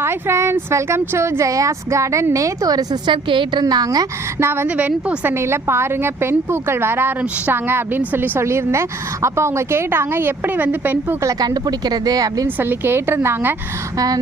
Hi friends, welcome to Jaya's garden. நேற்று ஒரு sister கேட்டிருந்தாங்க, நான் வந்து வெண்பூசணியில் பாருங்கள் பெண் பூக்கள் வர ஆரம்பிச்சிட்டாங்க அப்படின்னு சொல்லியிருந்தேன். அப்போ அவங்க கேட்டாங்க எப்படி வந்து பெண் பூக்களை கண்டுபிடிக்கிறது அப்படின்னு கேட்டிருந்தாங்க.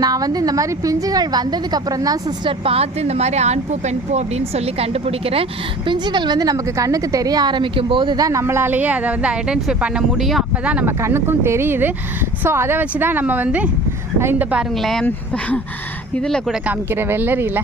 நான் வந்து இந்த மாதிரி பிஞ்சுகள் வந்ததுக்கப்புறம் தான் சிஸ்டர் பார்த்து இந்த மாதிரி ஆண் பூ பெண் பூ அப்படின்னு கண்டுபிடிக்கிறேன். பிஞ்சுகள் வந்து நமக்கு கண்ணுக்கு தெரிய ஆரம்பிக்கும் போது தான் நம்மளாலேயே அதை வந்து ஐடென்டிஃபை பண்ண முடியும். அப்போ தான் நம்ம கண்ணுக்கும் தெரியுது. ஸோ அதை வச்சு தான் நம்ம வந்து இந்த பாருங்களேன், இதில் கூட காமிக்கிற வெள்ளரியில்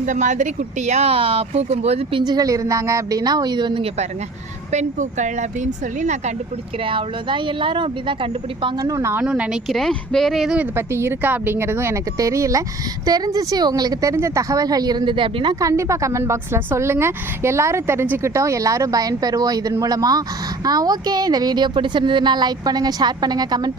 இந்த மாதிரி குட்டியாக பூக்கும்போது பிஞ்சுகள் இருந்தாங்க அப்படின்னா இது வந்து இங்கே பாருங்கள் பெண் பூக்கள் அப்படின்னு நான் கண்டுபிடிக்கிறேன். அவ்வளோதான், எல்லாரும் அப்படி தான் கண்டுபிடிப்பாங்கன்னு நானும் நினைக்கிறேன். வேறு எதுவும் இதை பற்றி இருக்கா அப்படிங்கிறதும் எனக்கு தெரியல. தெரிஞ்சிச்சு, உங்களுக்கு தெரிஞ்ச தகவல்கள் இருந்தது அப்படின்னா கண்டிப்பாக கமெண்ட் பாக்ஸில் சொல்லுங்கள். எல்லோரும் தெரிஞ்சுக்கிட்டோம், எல்லோரும் பயன்பெறுவோம் இதன் மூலமாக. ஓகே, இந்த வீடியோ பிடிச்சிருந்ததுன்னா லைக் பண்ணுங்கள், ஷேர் பண்ணுங்கள், கமெண்ட்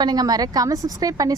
பண்ணுங்கள், மறக்காமல் சப்ஸ்கிரைப் பண்ணி